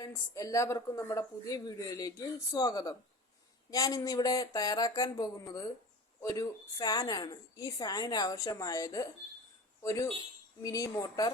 Friends, എല്ലാവർക്കും നമ്മുടെ പുതിയ വീഡിയോയിലേക്ക് സ്വാഗതം. ഞാൻ ഇന്നിവിടെ തയ്യാറാക്കാൻ പോകുന്നത് ഒരു ഫാനാണ്. ഈ ഫാനിന് ആവശ്യമായത് ഒരു മിനി മോട്ടർ,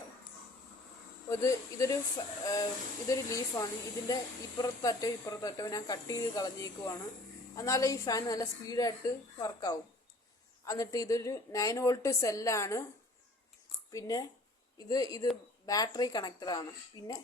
ഇതൊരു ലീഫാണ്. ഇതിൻ്റെ ഇപ്പുറത്തറ്റവും ഞാൻ കട്ട് ചെയ്ത് കളഞ്ഞേക്കുവാണ്. എന്നാലേ ഈ ഫാൻ നല്ല സ്പീഡായിട്ട് വർക്കാവും. എന്നിട്ട് ഇതൊരു 9 വോൾട്ട് സെല്ലാണ്. പിന്നെ ഇത് ബാറ്ററി കണക്റ്റഡാണ്. പിന്നെ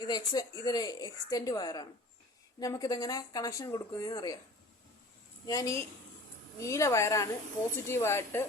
ഇതൊരു എക്സ്റ്റെൻഡ് വയറാണ്. നമുക്കിതെങ്ങനെ കണക്ഷൻ കൊടുക്കുന്നതെന്ന് അറിയാം. ഞാൻ ഈ നീല വയറാണ് പോസിറ്റീവായിട്ട്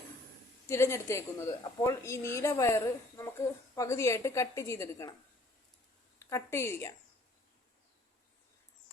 തിരഞ്ഞെടുത്തേക്കുന്നത്. അപ്പോൾ ഈ നീല വയർ നമുക്ക് പകുതിയായിട്ട് കട്ട് ചെയ്തിരിക്കാം.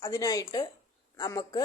അതിനായിട്ട് നമുക്ക്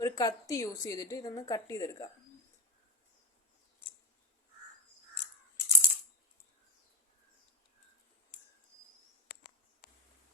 ഒരു കത്തി യൂസ് ചെയ്തിട്ട് ഇതൊന്ന് കട്ട് ചെയ്തെടുക്കാം.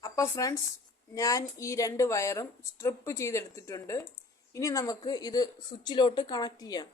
അപ്പോൾ ഫ്രണ്ട്സ്, ഞാൻ ഈ 2 വയറും സ്ട്രിപ്പ് ചെയ്തെടുത്തിട്ടുണ്ട്. ഇനി നമുക്ക് ഇത് സ്വിച്ചിലോട്ട് കണക്ട് ചെയ്യാം.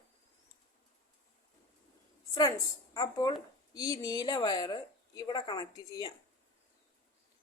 ഫ്രണ്ട്സ്, അപ്പോൾ ഈ നീല വയർ ഇവിടെ കണക്ട് ചെയ്യാം.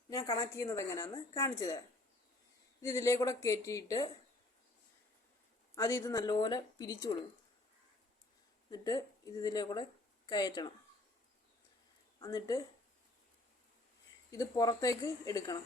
ഞാൻ കണക്ട് ചെയ്യുന്നത് എങ്ങനെയാണെന്ന് കാണിച്ചു തരാം. ഇതിലേക്കൂടെ കയറ്റിയിട്ട് ഇത് നല്ലപോലെ പിരിച്ചു കൊടുക്കും. എന്നിട്ട് ഇതിലേക്കൂടെ കയറ്റണം. എന്നിട്ട് ഇത് പുറത്തേക്ക് എടുക്കണം.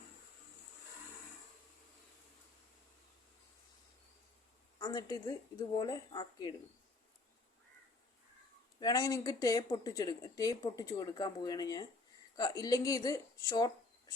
എന്നിട്ട് ഇതുപോലെ ആക്കിയെടുക്കും. വേണമെങ്കിൽ നിങ്ങൾക്ക് ടേപ്പ് ഒട്ടിച്ച് കൊടുക്കാൻ പോവുകയാണ് ഞാൻ. ഇല്ലെങ്കിൽ ഇത്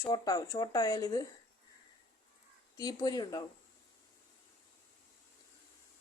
ഷോർട്ടായാൽ ഇത് തീപ്പൊരി ഉണ്ടാവും.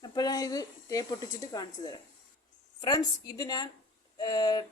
അപ്പോൾ ഞാൻ ഇത് ടേപ്പ് ഒട്ടിച്ചിട്ട് കാണിച്ചു തരാം. ഫ്രണ്ട്സ്, ഇത് ഞാൻ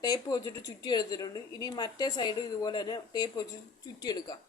ടേപ്പ് വെച്ചിട്ട് ചുറ്റി എടുത്തിട്ടുണ്ട്. ഇനി മറ്റേ സൈഡ് ഇതുപോലെ തന്നെ ടേപ്പ് വെച്ച് ചുറ്റിയെടുക്കാം.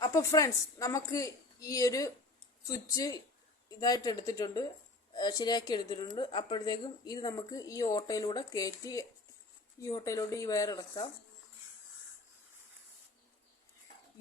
അപ്പോൾ ഫ്രണ്ട്സ്, നമുക്ക് ഈ ഒരു സ്വിച്ച് ഇതായിട്ട് എടുത്തിട്ടുണ്ട്, ശരിയാക്കി എടുത്തിട്ടുണ്ട്. അപ്പോഴത്തേക്കും ഇത് നമുക്ക് ഈ ഓട്ടയിലൂടെ കയറ്റി ഈ വയർ ഇറക്കാം.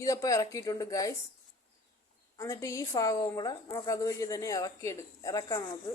ഇതപ്പോൾ ഇറക്കിയിട്ടുണ്ട് ഗൈസ്. എന്നിട്ട് ഈ ഭാഗവും കൂടെ നമുക്ക് അതുവഴി തന്നെ ഇറക്കാം. നമുക്ക്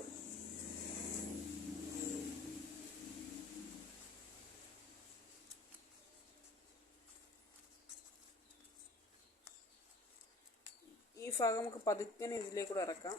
ഈ ഭാഗം നമുക്ക് പതുക്കനെ ഇതിലേക്കൂടെ ഇറക്കാം.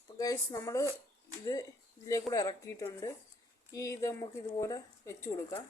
അപ്പോൾ ഗൈസ്, നമ്മൾ ഇതിലേക്കൂടെ ഇറക്കിയിട്ടുണ്ട്. ഇത് നമുക്ക് ഇതുപോലെ വെച്ച് കൊടുക്കാം.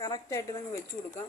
കറക്റ്റായിട്ട് നമുക്ക് വെച്ച് കൊടുക്കാം.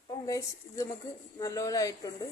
അപ്പം ഗൈസ്, ഇത് നമുക്ക് നല്ലപോലെ ആയിട്ടുണ്ട്.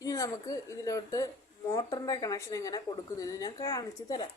ഇനി നമുക്ക് ഇതിലോട്ട് മോട്ടറിൻ്റെ കണക്ഷൻ എങ്ങനെ കൊടുക്കുന്നതെന്ന് ഞാൻ കാണിച്ചു തരാം.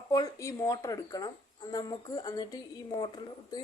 അപ്പോൾ ഈ മോട്ടർ എടുക്കണം. എന്നിട്ട് ഈ മോട്ടറിലോട്ട്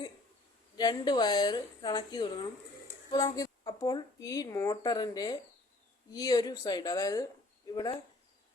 2 വയർ കണക്ട് ചെയ്ത് കൊടുക്കണം. അപ്പോൾ ഈ മോട്ടറിൻ്റെ ഈ ഒരു സൈഡ്, അതായത് ഇവിടെ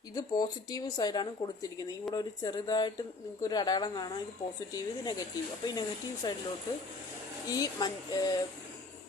ഇത് പോസിറ്റീവ് സൈഡാണ് കൊടുത്തിരിക്കുന്നത്. ഇവിടെ ഒരു ചെറുതായിട്ട് നിങ്ങൾക്കൊരു അടയാളം കാണാം. ഇത് പോസിറ്റീവ്, ഇത് നെഗറ്റീവ്. അപ്പോൾ ഈ നെഗറ്റീവ് സൈഡിലോട്ട്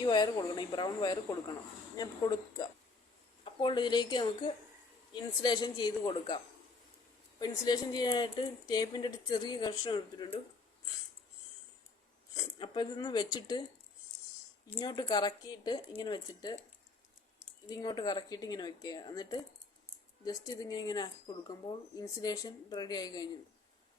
ഈ വയർ കൊടുക്കണം, ഈ ബ്രൗൺ വയർ കൊടുക്കണം. ഞാൻ കൊടുക്കുക. അപ്പോൾ ഇതിലേക്ക് നമുക്ക് ഇൻസുലേഷൻ ചെയ്ത് കൊടുക്കാം. അപ്പോൾ ഇൻസുലേഷൻ ചെയ്യാനായിട്ട് ടേപ്പിൻ്റെ ഒരു ചെറിയ കഷ്ണം എടുത്തിട്ടുണ്ട്. അപ്പോൾ ഇതൊന്ന് വെച്ചിട്ട് ഇങ്ങോട്ട് കറക്കിയിട്ട് ഇങ്ങനെ വെച്ചിട്ട് ഇതിങ്ങോട്ട് കറക്കിയിട്ട് ഇങ്ങനെ വെക്കുക. എന്നിട്ട് ജസ്റ്റ് ഇങ്ങനെ ആക്കി കൊടുക്കുമ്പോൾ ഇൻസുലേഷൻ റെഡി ആയി കഴിഞ്ഞു.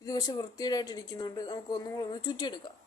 ഇത് പക്ഷെ വൃത്തിയായിട്ടിരിക്കുന്നുണ്ട്. നമുക്ക് ഒന്നും കൂടെ ഒന്ന് ചുറ്റിയെടുക്കാം.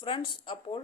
ഫ്രണ്ട്സ്, അപ്പോൾ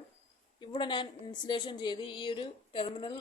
ഇവിടെ ഞാൻ ഇൻസുലേഷൻ ചെയ്ത് ഈ ഒരു ടെർമിനൽ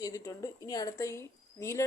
ചെയ്തിട്ടുണ്ട്. ഇനി അടുത്ത ഈ നീല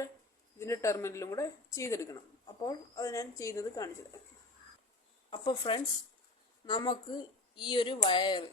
ഇതിൻ്റെ ടെർമിനലും കൂടെ ചെയ്തെടുക്കണം. അപ്പോൾ അത് ഞാൻ ചെയ്യുന്നത് കാണിച്ചു തരാം. അപ്പോൾ ഫ്രണ്ട്സ്, നമുക്ക് ഈ ഒരു വയർ,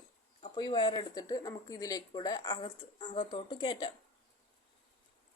അപ്പോൾ ഈ വയർ എടുത്തിട്ട് നമുക്ക് ഇതിലേക്കൂടെ അകത്തോട്ട് കയറ്റാം.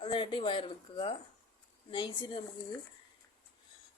അതിനായിട്ട് ഈ വയർ എടുക്കുക. നൈസിന് നമുക്കിത്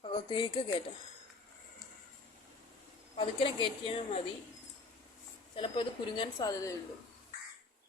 അകത്തേക്ക് കയറ്റാം. പതുക്കെ കയറ്റിയാൽ മതി, ചിലപ്പോൾ ഇത് കുരുങ്ങാൻ സാധ്യതയുള്ളൂ.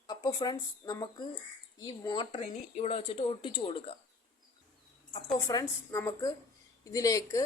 അപ്പോൾ ഫ്രണ്ട്സ്, നമുക്ക് ഈ മോട്ടറിന് ഇവിടെ വെച്ചിട്ട് ഒട്ടിച്ചു കൊടുക്കാം. അപ്പോൾ ഫ്രണ്ട്സ്, നമുക്ക് ഇതിലേക്ക്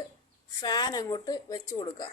ഫാൻ അങ്ങോട്ട് വെച്ച് കൊടുക്കാം.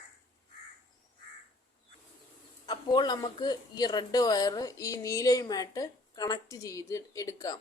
അപ്പോൾ നമുക്ക് ഈ റെഡ് വയർ ഈ നീലയുമായിട്ട് കണക്ട് ചെയ്ത് എടുക്കാം.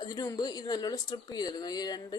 അതിനു മുമ്പ് ഇത് നല്ലോണം സ്ട്രിപ്പ് ചെയ്തെടുക്കണം. ഈ 2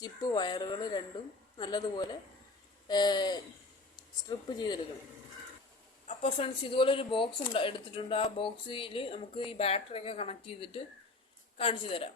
ചിപ്പ് വയറുകൾ രണ്ടും നല്ലതുപോലെ സ്ട്രിപ്പ് ചെയ്തെടുക്കണം. അപ്പോൾ ഫ്രണ്ട്സ്, ഇതുപോലെ ഒരു ബോക്സ് എടുത്തിട്ടുണ്ട്. ആ ബോക്സിൽ നമുക്ക് ഈ ബാറ്ററിയൊക്കെ കണക്ട് ചെയ്തിട്ട് കാണിച്ചു തരാം.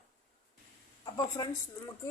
അപ്പോൾ ഫ്രണ്ട്സ്, നമുക്ക്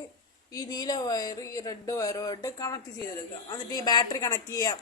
ഈ നീല വയർ ഈ റെഡ് വയറുമായിട്ട് കണക്ട് ചെയ്തെടുക്കുക. എന്നിട്ട് ഈ ബാറ്ററി കണക്ട് ചെയ്യാം.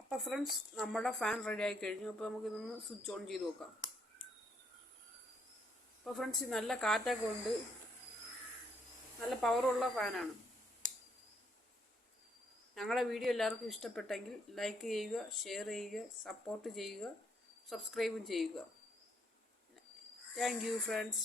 അപ്പോൾ ഫ്രണ്ട്സ്, നമ്മുടെ ഫാൻ റെഡി ആയി കഴിഞ്ഞു. അപ്പോൾ നമുക്കിതൊന്ന് സ്വിച്ച് ഓൺ ചെയ്ത് നോക്കാം. അപ്പോൾ ഫ്രണ്ട്സ്, നല്ല കാറ്റൊക്കെ ഉണ്ട്, നല്ല പവറുള്ള ഫാനാണ്. ഞങ്ങളുടെ വീഡിയോ എല്ലാവർക്കും ഇഷ്ടപ്പെട്ടെങ്കിൽ ലൈക്ക് ചെയ്യുക, ഷെയർ ചെയ്യുക, സപ്പോർട്ട് ചെയ്യുക, സബ്സ്ക്രൈബും ചെയ്യുക. Thank you friends.